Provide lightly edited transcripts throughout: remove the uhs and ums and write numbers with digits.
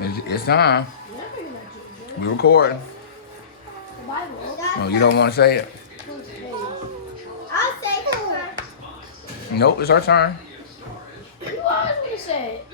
It's time. We recording. Oh, you don't want to say it? I'll say it. Nope, it's our turn. You always want to say it.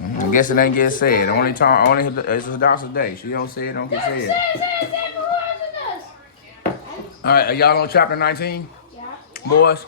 I guess it ain't get said. Only time, only it's a doctor's day. She don't say it, don't get said. Say who else it does? All right, are y'all on chapter 19? Yeah. Boys?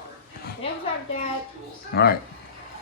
Yeah, what's up, Dad? All right.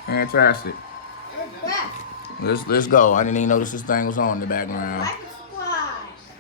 Fantastic. Let's go. I didn't even notice this thing was on in the background.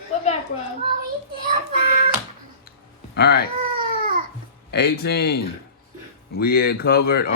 What background? All right. 18. We had covered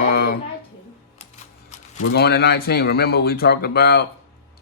we're going to 19. Remember we talked about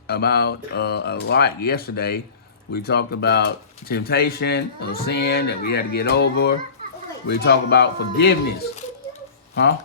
a lot yesterday. We talked about temptation of sin that we had to get over. We talked about forgiveness. Huh?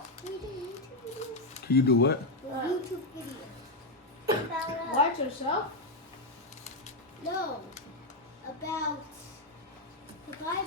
Can you do what? YouTube video. Watch yourself? No. About the Bible.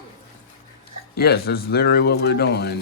Yes, that's literally what we're doing.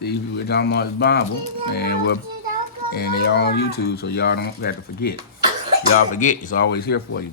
We're talking about the Bible, and they are on YouTube, so y'all don't have to forget. Y'all forget, it's always here for you.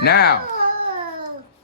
Now,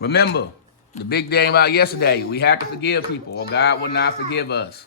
remember the big thing about yesterday. We have to forgive people, or God will not forgive us.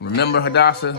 Remember Hadassah?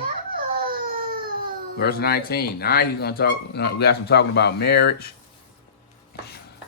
Verse 19. Now he's gonna talk. We got some talking about marriage.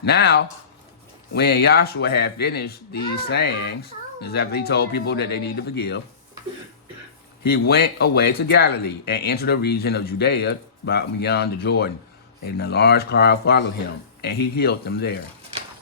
Now, when Joshua had finished these sayings, is after he told people that they need to forgive, he went away to Galilee and entered the region of Judea about beyond the Jordan, and a large crowd followed him, and he healed them there.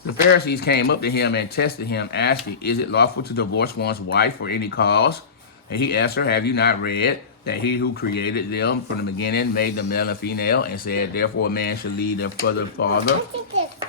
The Pharisees came up to him and tested him, asking, "Is it lawful to divorce one's wife for any cause?" And he answered, "Have you not read that he who created them from the beginning made them male and female, and said, therefore a man shall leave their father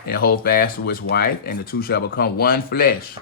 and hold fast to his wife, and the two shall become one flesh.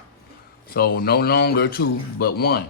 So no longer two, but one.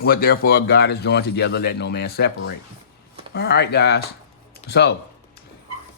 What therefore God has joined together, let no man separate." All right, guys. So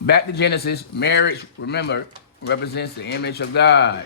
back to Genesis. Marriage, remember, represents the image of God.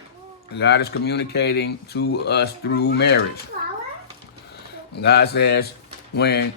God is communicating to us through marriage. God says, when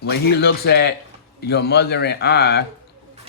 he looks at your mother and I,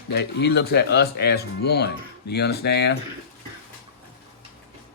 that he looks at us as one. Do you understand?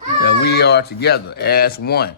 That we are together as one.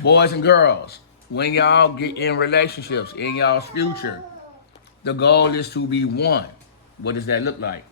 Boys and girls, when y'all get in relationships, in y'all's future, the goal is to be one. What does that look like?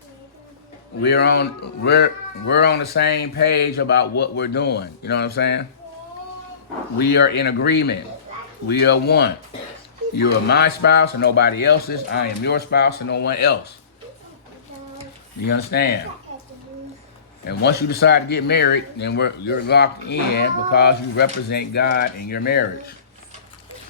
We're on the same page about what we're doing. You know what I'm saying? We are in agreement. We are one. You are my spouse and nobody else's. I am your spouse and no one else. Do you understand? And once you decide to get married, then you're locked in because you represent God in your marriage.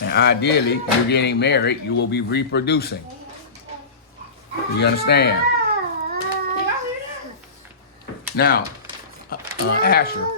And ideally, you're getting married, you will be reproducing. Do you understand? Now, Asher.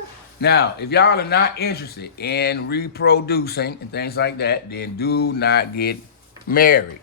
Now, if y'all are not interested in reproducing and things like that, then do not get married.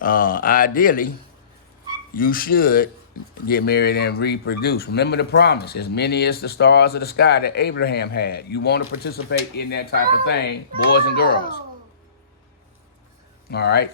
Ideally, you should get married and reproduce. Remember the promise, as many as the stars of the sky that Abraham had. You want to participate in that type of thing, boys and girls. All right?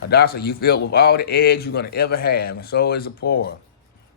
Hadassah, you filled with all the eggs you're going to ever have, and so is the poor.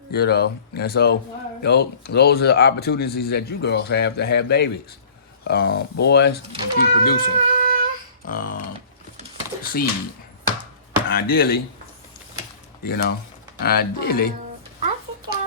You know, and so those are the opportunities that you girls have to have babies. Boys, you keep producing seed. Ideally,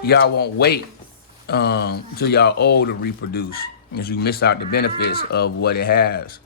y'all won't wait until y'all old to reproduce, because you miss out the benefits of what it has.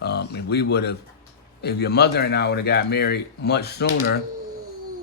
If your mother and I would have got married much sooner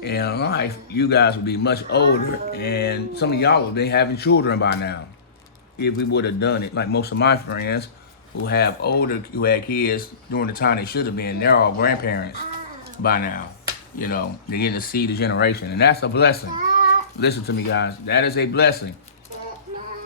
in life, you guys would be much older, and some of y'all would be having children by now. If we would have done it, like most of my friends who had kids during the time they should have been, they're all grandparents by now. You know, they're getting to see the generation, and that's a blessing. Listen to me, guys. That is a blessing.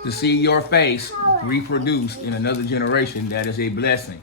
To see your face reproduced in another generation, that is a blessing.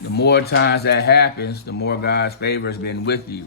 The more times that happens, the more God's favor has been with you.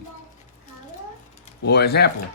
For example,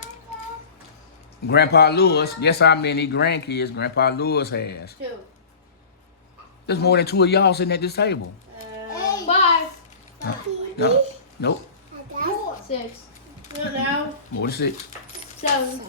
Grandpa Lewis, guess how many grandkids Grandpa Lewis has? 2. There's more than 2 of y'all sitting at this table. 5. No. Nope. 6. No, no. More than 6. 7.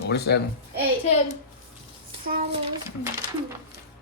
More than 7. 8. 10.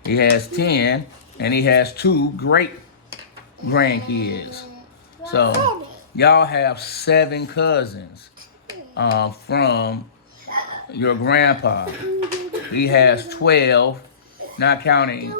He has 10, and he has 2 great grandkids. So y'all have 7 cousins from your grandpa. He has 12, not counting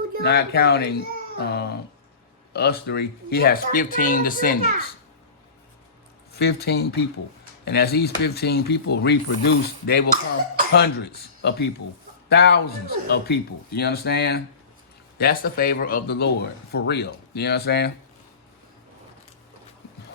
us 3. He has 15 descendants. 15 people. And as these 15 people reproduce, they will come hundreds of people, thousands of people. You understand? That's the favor of the Lord, for real. You understand?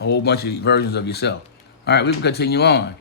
A whole bunch of versions of yourself. All right, we can continue on.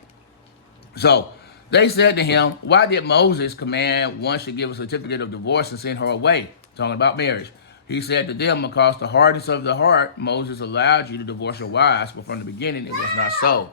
So, they said to him, why did Moses command one should give a certificate of divorce and send her away? Talking about marriage. He said to them, because the hardness of the heart, Moses allowed you to divorce your wives, but from the beginning it was not so.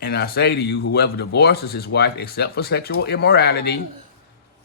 And I say to you, whoever divorces his wife except for sexual immorality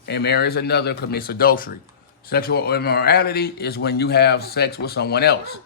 and marries another commits adultery. Sexual immorality is when you have sex with someone else,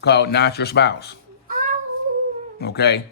called not your spouse. Okay?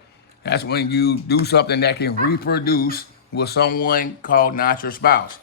That's when you do something that can reproduce with someone called not your spouse.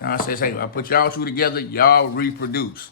Now I says, hey, I put y'all 2 together, y'all reproduce.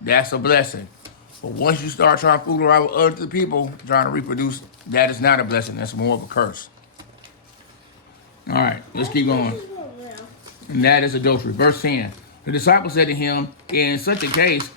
That's a blessing. But once you start trying to fool around with other people trying to reproduce, that is not a blessing. That's more of a curse. All right, let's keep going. And that is adultery. Verse 10. The disciples said to him, in such a case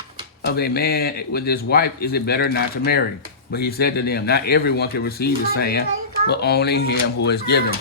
of a man with his wife, is it better not to marry? But he said to them, not everyone can receive the saying, but only him who is given.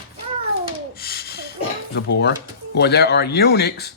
Zipporah. For there are eunuchs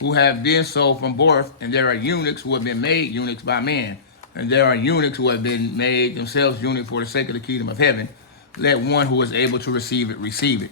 who have been so from birth, and there are eunuchs who have been made eunuchs by men. And there are eunuchs who have been made themselves eunuchs for the sake of the kingdom of heaven. Let one who is able to receive it, receive it.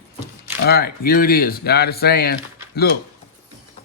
All right, here it is. God is saying, look,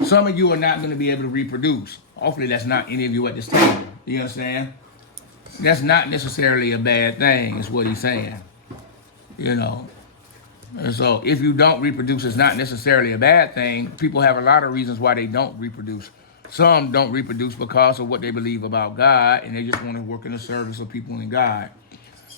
some of you are not going to be able to reproduce. Hopefully that's not any of you at this table. You understand? That's not necessarily a bad thing, is what he's saying. You know. And so if you don't reproduce, it's not necessarily a bad thing. People have a lot of reasons why they don't reproduce. Some don't reproduce because of what they believe about God, and they just want to work in the service of people in God.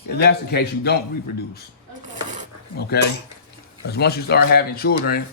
If that's the case, you don't reproduce. Okay? Because once you start having children,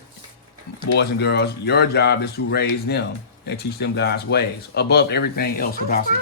boys and girls, your job is to raise them and teach them God's ways above everything else, Apostle.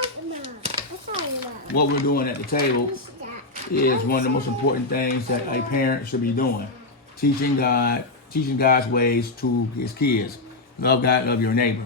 What we're doing at the table is one of the most important things that a parent should be doing. Teaching God's ways to his kids. Love God, love your neighbor.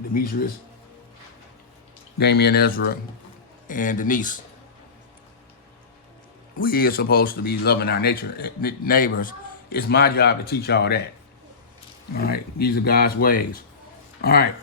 Demetrius, Damien, Ezra, and Denise. We are supposed to be loving our neighbors. It's my job to teach y'all that. All right, these are God's ways. All right,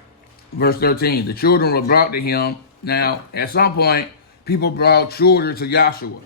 verse 13. The children were brought to him. Now, at some point, people brought children to Joshua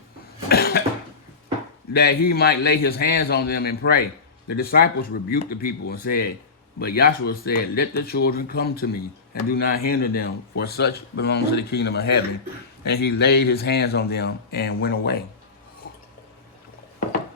that he might lay his hands on them and pray. The disciples rebuked the people and said, but Joshua said, let the children come to me and do not hinder them, for such belongs to the kingdom of heaven. And he laid his hands on them and went away.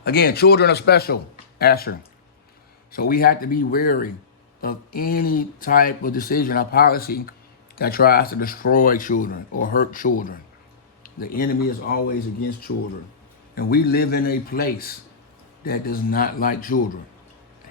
Again, children are special, Asher. So we have to be wary of any type of decision or policy that tries to destroy children or hurt children. The enemy is always against children. And we live in a place that does not like children,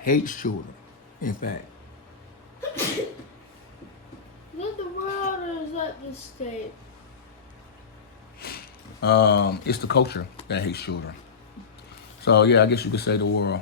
hates children, in fact. Is that the world or is that the state? It's the culture that hates children. So yeah, I guess you could say the world.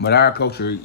But our culture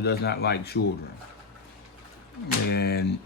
does not like children. And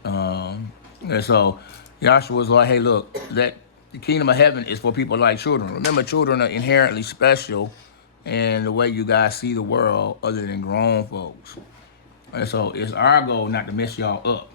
so Joshua was like, hey, look, that the kingdom of heaven is for people like children. Remember, children are inherently special in the way you guys see the world other than grown folks. And so it's our goal not to mess y'all up.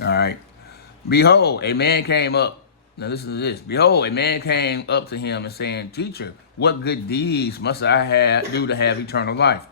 All right. Behold, a man came up. Now listen to this. Behold, a man came up to him and saying, teacher, what good deeds must I do to have eternal life?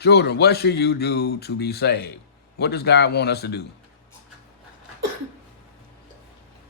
Children, what should you do to be saved? What does God want us to do?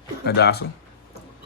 Adasa.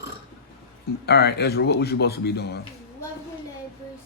All right, Ezra, what was you supposed to be doing? Love your neighbors.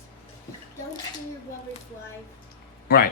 Don't steal your brother's wife. Right.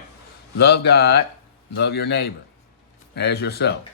Love God, love your neighbor as yourself.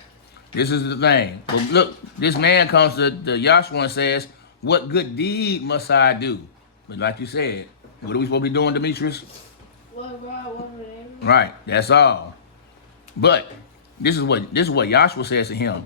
This is the thing. But look, this man comes to Joshua and says, what good deed must I do? But like you said, what are we supposed to be doing, Demetrius? Right, that's all. But this is what Joshua says to him.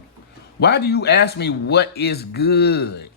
Why do you ask me what is good?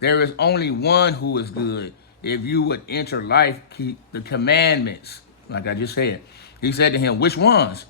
There is only one who is good. If you would enter life, keep the commandments. Like I just said. He said to him, which ones?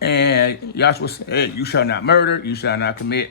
And Joshua said, you shall not murder, you shall not commit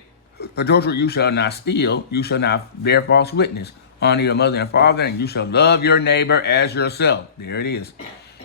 adultery, you shall not steal, you shall not bear false witness. Honor your mother and father, and you shall love your neighbor as yourself. There it is.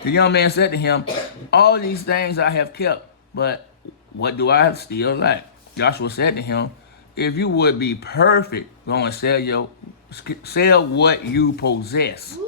The young man said to him, all these things I have kept, but what do I still lack? Joshua said to him, if you would be perfect, go and sell what you possess.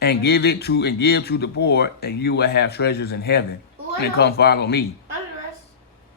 And give to the poor, and you will have treasures in heaven. And come follow me.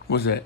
What's that?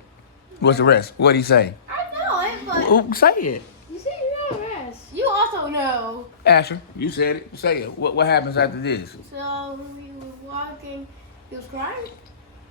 What's the rest? What'd he say? I know it, but Say it. you said you know the rest. You also know. Asher, you said it. Say it. What happens after this? So when he was walking, he was crying.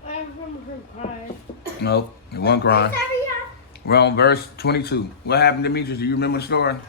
I remember him crying. No, he wasn't crying. We're on verse 22. What happened to Demetrius? Do you remember the story? All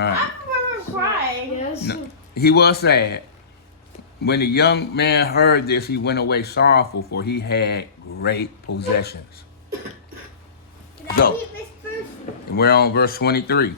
right. I remember him crying. Yes. No, he was sad. When the young man heard this, he went away sorrowful, for he had great possessions. So, we're on verse 23.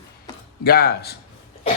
Guys, all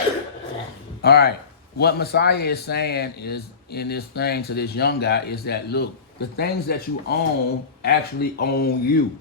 right, what Messiah is saying is, in this thing to this young guy, is that, look, the things that you own actually own you.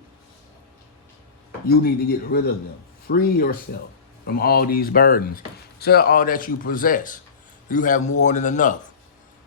You need to get rid of them. Free yourself from all these burdens. Sell all that you possess. You have more than enough.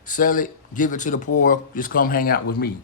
Sell it, give it to the poor, just come hang out with me.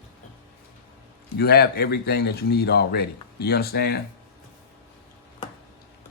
You have everything that you need already. Do you understand?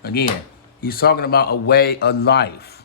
Again, he's talking about a way of life.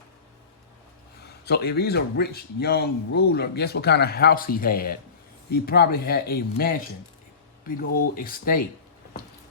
So if he's a rich young ruler, guess what kind of house he had? He probably had a mansion, big old estate.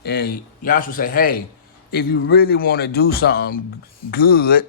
And Joshua say, hey, if you really want to do something good,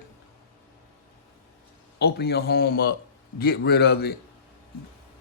open your home up, get rid of it.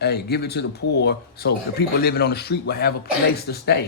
Hey, give it to the poor so the people living on the street will have a place to stay.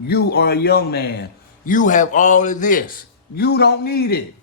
You are a young man. You have all of this. You don't need it.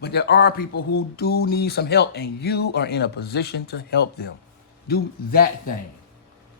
But there are people who do need some help, and you are in a position to help them. Do that thing.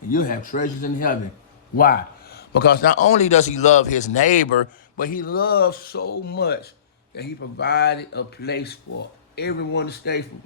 And you'll have treasures in heaven. Why? Because not only does he love his neighbor, but he loves so much that he provided a place for everyone to stay for,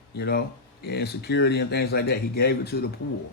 in security and things like that. He gave it to the poor.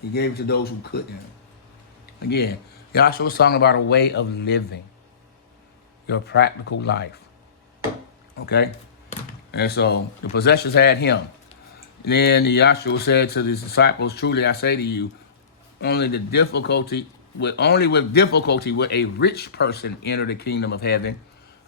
He gave it to those who couldn't. Again, Joshua was talking about a way of living, your practical life. Okay? And so the possessions had him. And then Joshua said to his disciples, truly I say to you, only with difficulty would a rich person enter the kingdom of heaven.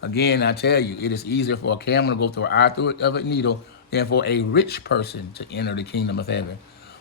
Again, I tell you, it is easier for a camel to go through an eye of a needle than for a rich person to enter the kingdom of heaven.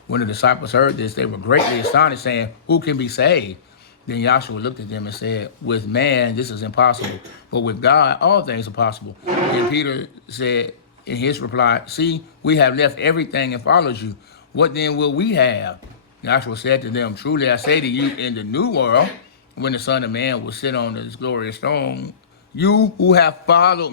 When the disciples heard this, they were greatly astonished, saying, who can be saved? Then Joshua looked at them and said, with man, this is impossible, but with God, all things are possible. And Peter said in his reply, see, we have left everything and followed you. What then will we have? Joshua said to them, truly I say to you, in the new world, when the Son of Man will sit on this glorious throne, you who have followed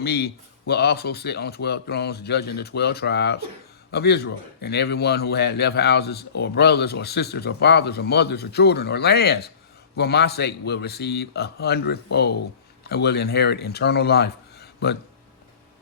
me will also sit on 12 thrones, judging the 12 tribes of Israel. And everyone who had left houses or brothers or sisters or fathers or mothers or children or lands for my sake will receive 100-fold and will inherit eternal life. But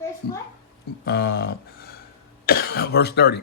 Verse what? Verse 30.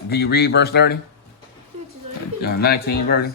Can you read verse 30? 19 verse.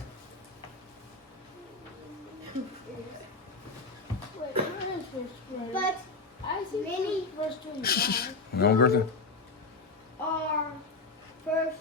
But many verse 25 Wrong verse. are first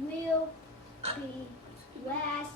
will be last,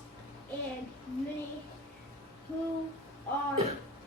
and many who are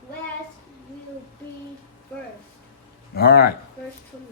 last will be first. All right. Verse 20.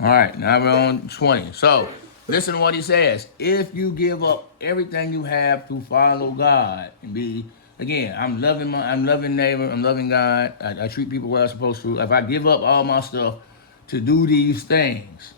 All right. Now we're on 20. So listen to what he says. If you give up everything you have to follow God and be, again, I'm loving neighbor, I'm loving God, I treat people where I'm supposed to. If I give up all my stuff to do these things,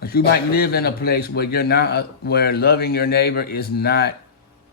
but you might live in a place where you're not, where loving your neighbor is not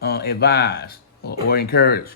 advised or encouraged.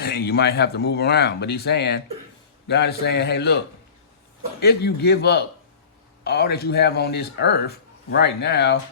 and you might have to move around. But he's saying, God is saying, hey, look, if you give up all that you have on this earth right now,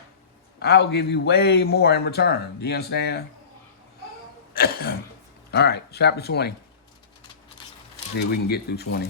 I'll give you way more in return. Do you understand? All right, chapter 20. See if we can get through 20.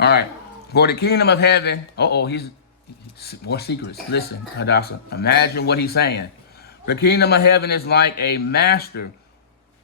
All right. For the kingdom of heaven, he's more secrets. Listen, Hadassah, imagine what he's saying. The kingdom of heaven is like a master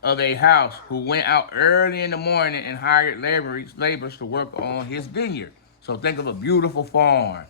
of a house who went out early in the morning and hired laborers to work on his vineyard. So think of a beautiful farm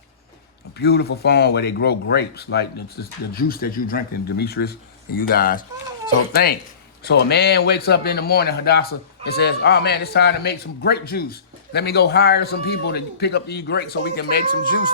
where they grow grapes, like the juice that you drinking, Demetrius and you guys. So think. So a man wakes up in the morning, Hadassah, and says, oh man, it's time to make some grape juice. Let me go hire some people to pick up these grapes so we can make some juice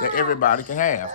that everybody can have.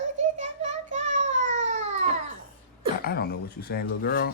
I don't know what you're saying, little girl.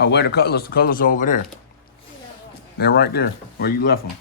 Oh, where the colors? The colors are over there. They're right there where you left them.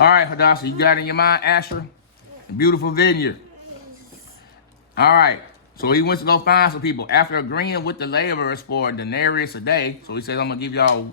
All right, Hadassah, you got in your mind, Asher? A beautiful vineyard. All right. So he went to go find some people. After agreeing with the laborers for a denarius a day, so he says, I'm gonna give y'all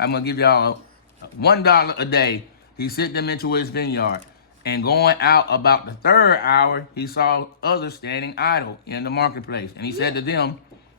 $1 a day. He sent them into his vineyard. And going out about the third hour, he saw others standing idle in the marketplace. And he said to them,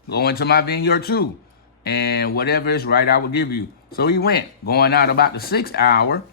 go into my vineyard too, and whatever is right, I will give you. So he went, going out about the 6th hour,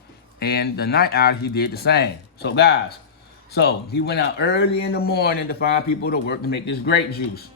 and the night hour he did the same. So guys, so he went out early in the morning to find people to work to make this grape juice.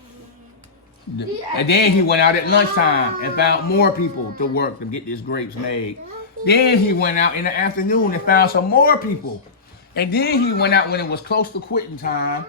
And then he went out at lunchtime and found more people to work to get these grapes made. Then he went out in the afternoon and found some more people. And then he went out when it was close to quitting time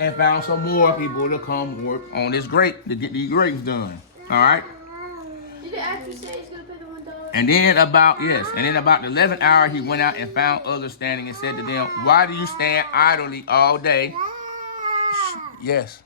and found some more people to come work on this grape, to get these grapes done. All right? Did the actor say he's going to pay the $1? And then about the 11th hour, he went out and found others standing and said to them, why do you stand idly all day? Yes.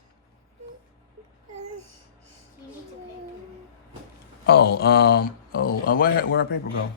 Where'd our paper go?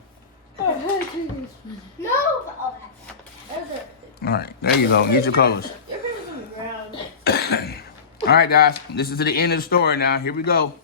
No! Oh, there's it. All right, there you go. Get your colors. Your paper's on the ground. All right, guys, this is to the end of the story now. Here we go.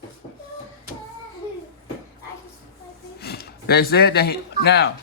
They said that now,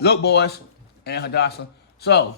look, boys and Hadassah. So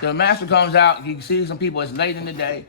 the master comes out. He sees some people. It's late in the day.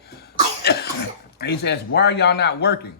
And he says, why are y'all not working?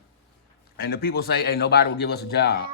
And the people say, hey, nobody will give us a job.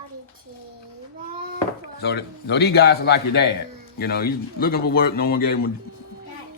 So these guys are like your dad. You know, he's looking for work. No one gave him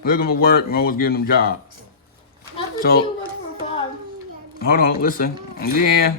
looking for work. No one's giving him jobs. So, hold on, listen. Yeah.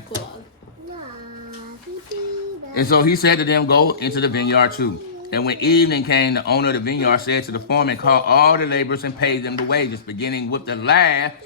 And so he said to them, go into the vineyard too. And when evening came, the owner of the vineyard said to the foreman, call all the laborers and pay them the wages, beginning with the last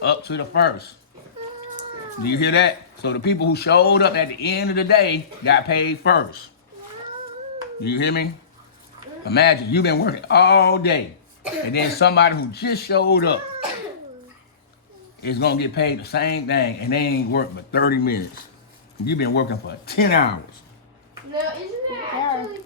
up to the first. Do you hear that? So the people who showed up at the end of the day got paid first. Do you hear me? Imagine you've been working all day, and then somebody who just showed up is going to get paid the same thing, and they ain't worked but 30 minutes. You've been working for 10 hours. No, isn't that actually...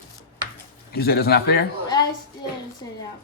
You said it's not fair? I still said that.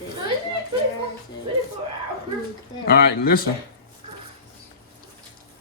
No, isn't it 24 hours? All right, listen.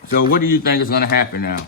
So what do you think is going to happen now?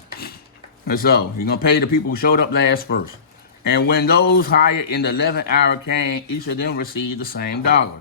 And so you're going to pay the people who showed up last first. And when those hired in the 11th hour came, each of them received the same dollar.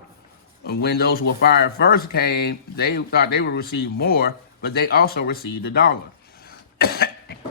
And when those who were fired first came, they thought they would receive more, but they also received $1.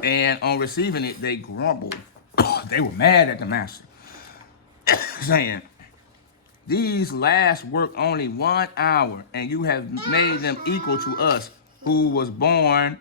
And on receiving it, they grumbled. They were mad at the master, saying, these last worked only 1 hour, and you have made them equal to us, who was born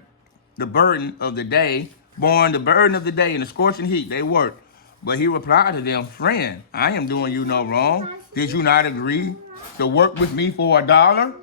the burden of the day in the scorching heat. They worked. But he replied to them, friend, I am doing you no wrong. Did you not agree to work with me for $1?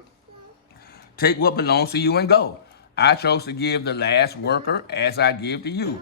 Take what belongs to you and go. I chose to give the last worker as I give to you.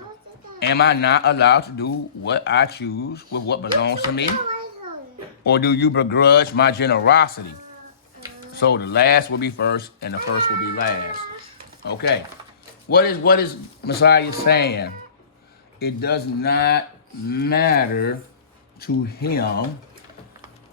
Am I not allowed to do what I choose with what belongs to me? Or do you begrudge my generosity? So the last will be first and the first will be last. Okay. What is Messiah saying? It does not matter to him.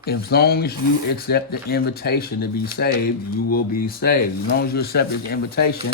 As long as you accept the invitation to be saved, you will be saved. As long as you accept his invitation,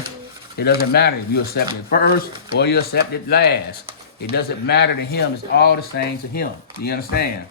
It doesn't matter if you accept it first or you accept it last. It doesn't matter to him. It's all the same to him. Do you understand?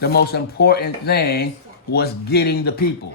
The most important thing was getting the people.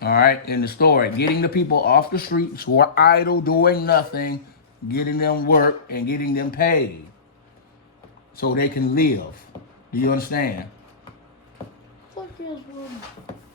All right, in the story, getting the people off the streets who are idle, doing nothing, getting them work and getting them paid so they can live. Do you understand? Fuck is one.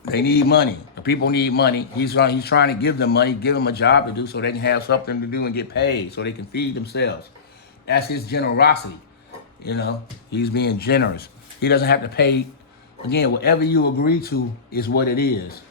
They need money. The people need money. He's trying to give them money, give them a job to do so they can have something to do and get paid so they can feed themselves. That's his generosity. You know, he's being generous. He doesn't have to pay. Again, whatever you agree to is what it is.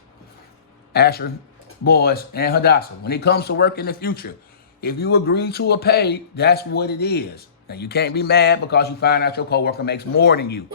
Asher, Boys, and Hadassah, when it comes to work in the future, if you agree to a pay, that's what it is. Now, you can't be mad because you find out your coworker makes more than you.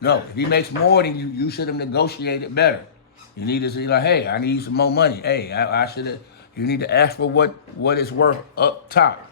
No, if he makes more than you, you should have negotiated better. You need to say like, hey, I need some more money. Hey, I should have. You need to ask for what it's worth up top.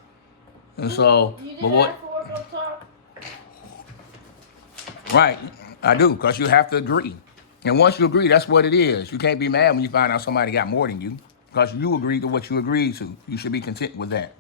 And so, You did but what? ask for it up top? Right, I do, because you have to agree. And once you agree, that's what it is. You can't be mad when you find out somebody got more than you, because you agreed to what you agreed to. You should be content with that.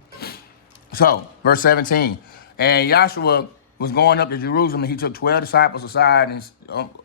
So, verse 17. And Joshua was going up to Jerusalem, and he took 12 disciples aside and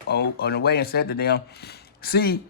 on the way and said to them, see,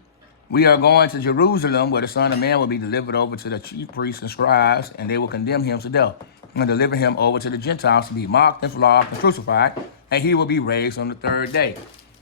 we are going to Jerusalem, where the Son of Man will be delivered over to the chief priests and scribes, and they will condemn him to death, and deliver him over to the Gentiles to be mocked and flogged and crucified, and he will be raised on the third day.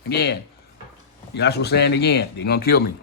Again, Joshua saying again, they're going to kill me.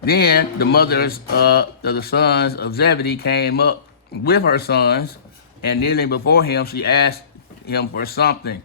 Then the mothers of the sons of Zebedee came up with her sons, and kneeling before him, she asked him for something.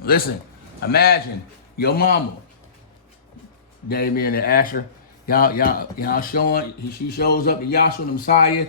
Listen, imagine your mama, Damien and Asher, y'all showing, she shows up to Joshua the Messiah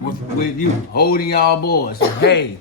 with you, holding y'all boys. Hey,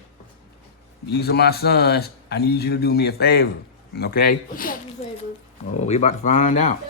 these are my sons. I need you to do me a favor, okay? What's up, your favor? Oh, we about to find out.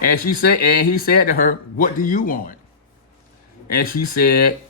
And he said to her, what do you want? And she said,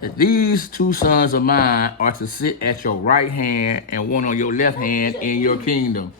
that these two sons of mine are to sit at your right hand and one on your left hand in your kingdom.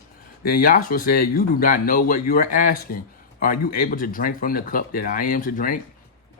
Then Joshua said, you do not know what you are asking. Are you able to drink from the cup that I am to drink?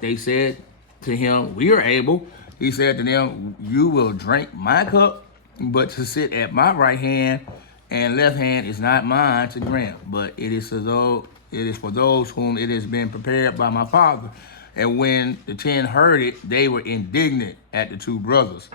They said to him, we are able. He said to them, you will drink my cup, but to sit at my right hand and left hand is not mine to grant, but it is for those whom it has been prepared by my Father. And when the 10 heard it, they were indignant at the two brothers.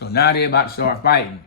So now they're about to start fighting.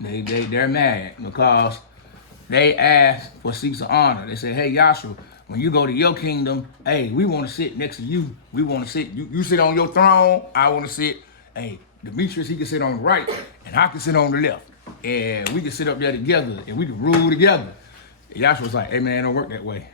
They're mad because they asked for seats of honor. They said, hey, Joshua, when you go to your kingdom, hey, we want to sit next to you. We want to sit, you sit on your throne. I want to sit, hey, Demetrius, he can sit on the right, and I can sit on the left. And we can sit up there together, and we can rule together. And Joshua's like, hey, man, it don't work that way.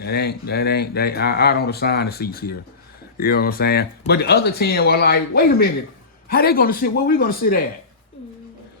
I don't assign the seats here. You know what I'm saying? But the other 10 were like, wait a minute, how they gonna sit? Where we gonna sit at?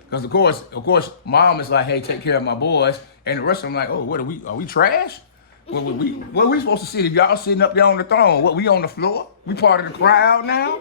Because of course, mom is like, hey, take care of my boys. And the rest of them like, oh, what are we trash? Where we supposed to sit if y'all sitting up there on the throne? What, we on the floor? We part of the crowd now?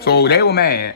So they were mad.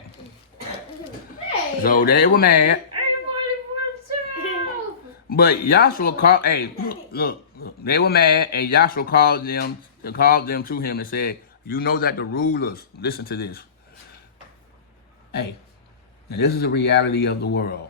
But Joshua called, hey, look, they were mad, and Joshua called them to him and said, you know that the rulers, listen to this. Hey, and this is the reality of the world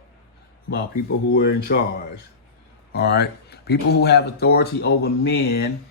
about people who are in charge, all right? People who have authority over men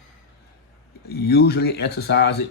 usually exercise it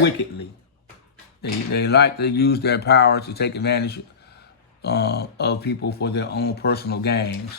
wickedly. They like to use their power to take advantage of people for their own personal gains.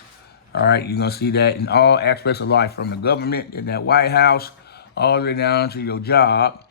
All right, you're going to see that in all aspects of life, from the government, in that White House, all the way down to your job.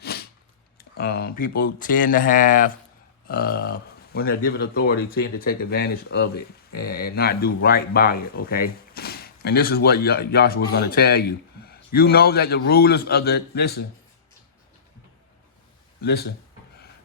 People tend to have, when they're given authority, tend to take advantage of it and not do right by it, okay? And this is what Joshua was going to tell you. You know that the rulers of the, listen.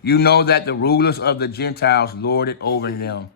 You know that the rulers of the Gentiles lord it over them,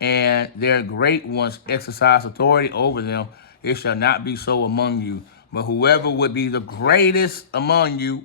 and their great ones exercise authority over them. It shall not be so among you. But whoever would be the greatest among you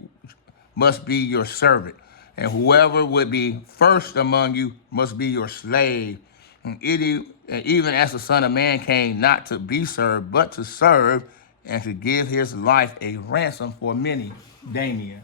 must be your servant. And whoever would be first among you must be your slave. And even as the Son of Man came not to be served, but to serve and to give his life a ransom for many. Damien.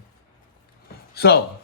So,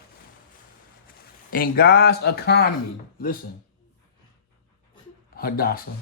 in God's economy, listen, Hadassah,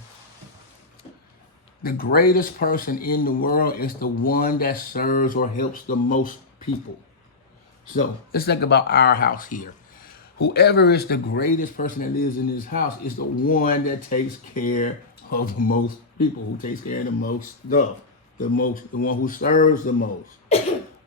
the greatest person in the world is the one that serves or helps the most people. So, let's think about our house here. Whoever is the greatest person that lives in this house is the one that takes care of the most people, who takes care of the most stuff, the one who serves the most.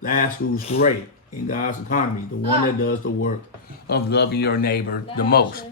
That's who's great in God's economy, the one that does the work of loving your neighbor the most.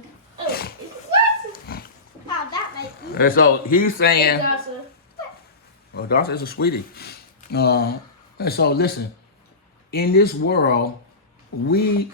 And so he's saying, well, Dawson is a sweetie. And so listen, in this world, we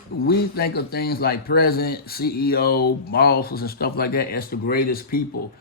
think of things like president, CEO, bosses, and stuff like that as the greatest people.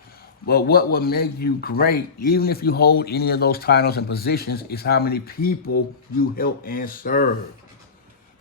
But what will make you great, even if you hold any of those titles and positions, is how many people you help and serve.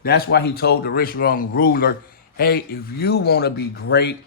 That's why he told the rich young ruler, hey, if you want to be great,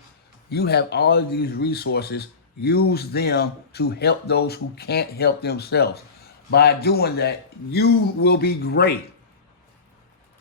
you have all of these resources, use them to help those who can't help themselves. By doing that, you will be great.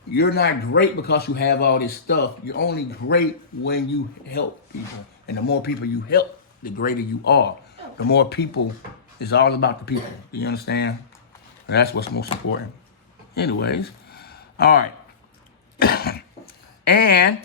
You're not great because you have all this stuff. You're only great when you help people. And the more people you help, the greater you are. The more people, it's all about the people. Do you understand? That's what's most important. Anyways, all right. And,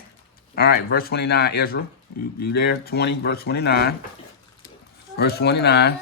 all right, verse 29, Ezra. You there? 20, verse 29. Verse 29.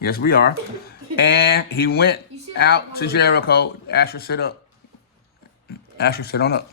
Yes, we are. And he went out to Jericho. Asher, sit up. Asher, sit on up.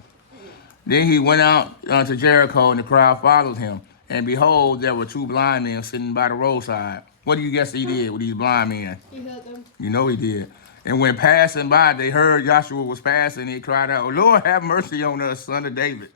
Then he went out to Jericho, and the crowd followed him. And behold, there were two blind men sitting by the roadside. What do you guess he did with these blind men? He helped them. You know he did. And when passing by, they heard Joshua was passing, and he cried out, "Oh, Lord, have mercy on us, son of David."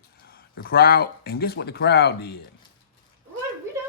The crowd, and guess what the crowd did? What we do?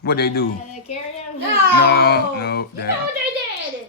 What they do? They carry him. No. You know what they did?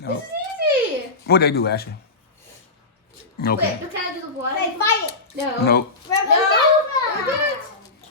No. This is easy. What they do, Asher? Okay. Wait, can I do the blood? They fight it. No. Nope.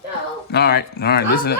No. All right, listen.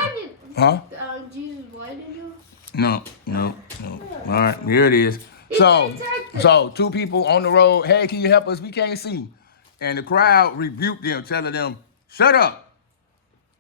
Huh? Jesus, why did you? No. All right, here it is. So two people on the road, hey, can you help us? We can't see. And the crowd rebuked them, telling them, shut up.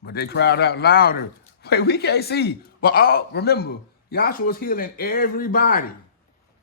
But they cried out louder, wait, we can't see. But remember, Yahshua is healing everybody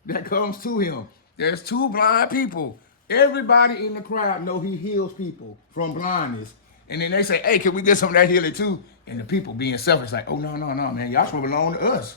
that comes to him. There's two blind people. Everybody in the crowd know he heals people from blindness. And then they say, hey, can we get some of that healing too? And the people being selfish, like, oh, no, man, Yahshua belong to us.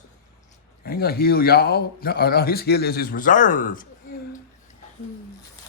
I ain't gonna heal y'all. No, his healing is reserved.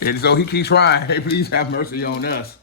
And so he keeps trying, hey, please have mercy on us.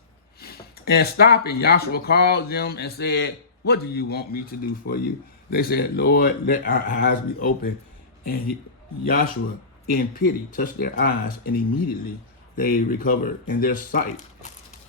And stopping, Yahshua called them and said, what do you want me to do for you? They said, Lord, let our eyes be open. And Yahshua, in pity, touched their eyes, and immediately they recovered in their sight.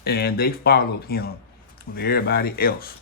And they followed him with everybody else.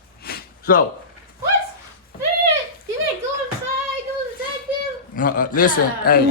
So, What? You didn't go inside, go detective? Listen, hey,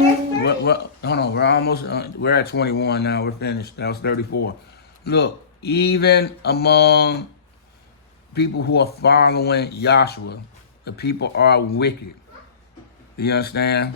hold on, we're almost, we're at 21 now, we're finished. That was 34. Look, even among people who are following Yahshua, the people are wicked. Do you understand?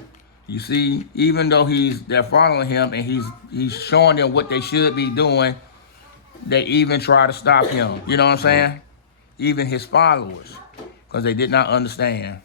You see, even though they're following him and he's showing them what they should be doing, they even try to stop him. You know what I'm saying? Even his followers, because they did not understand.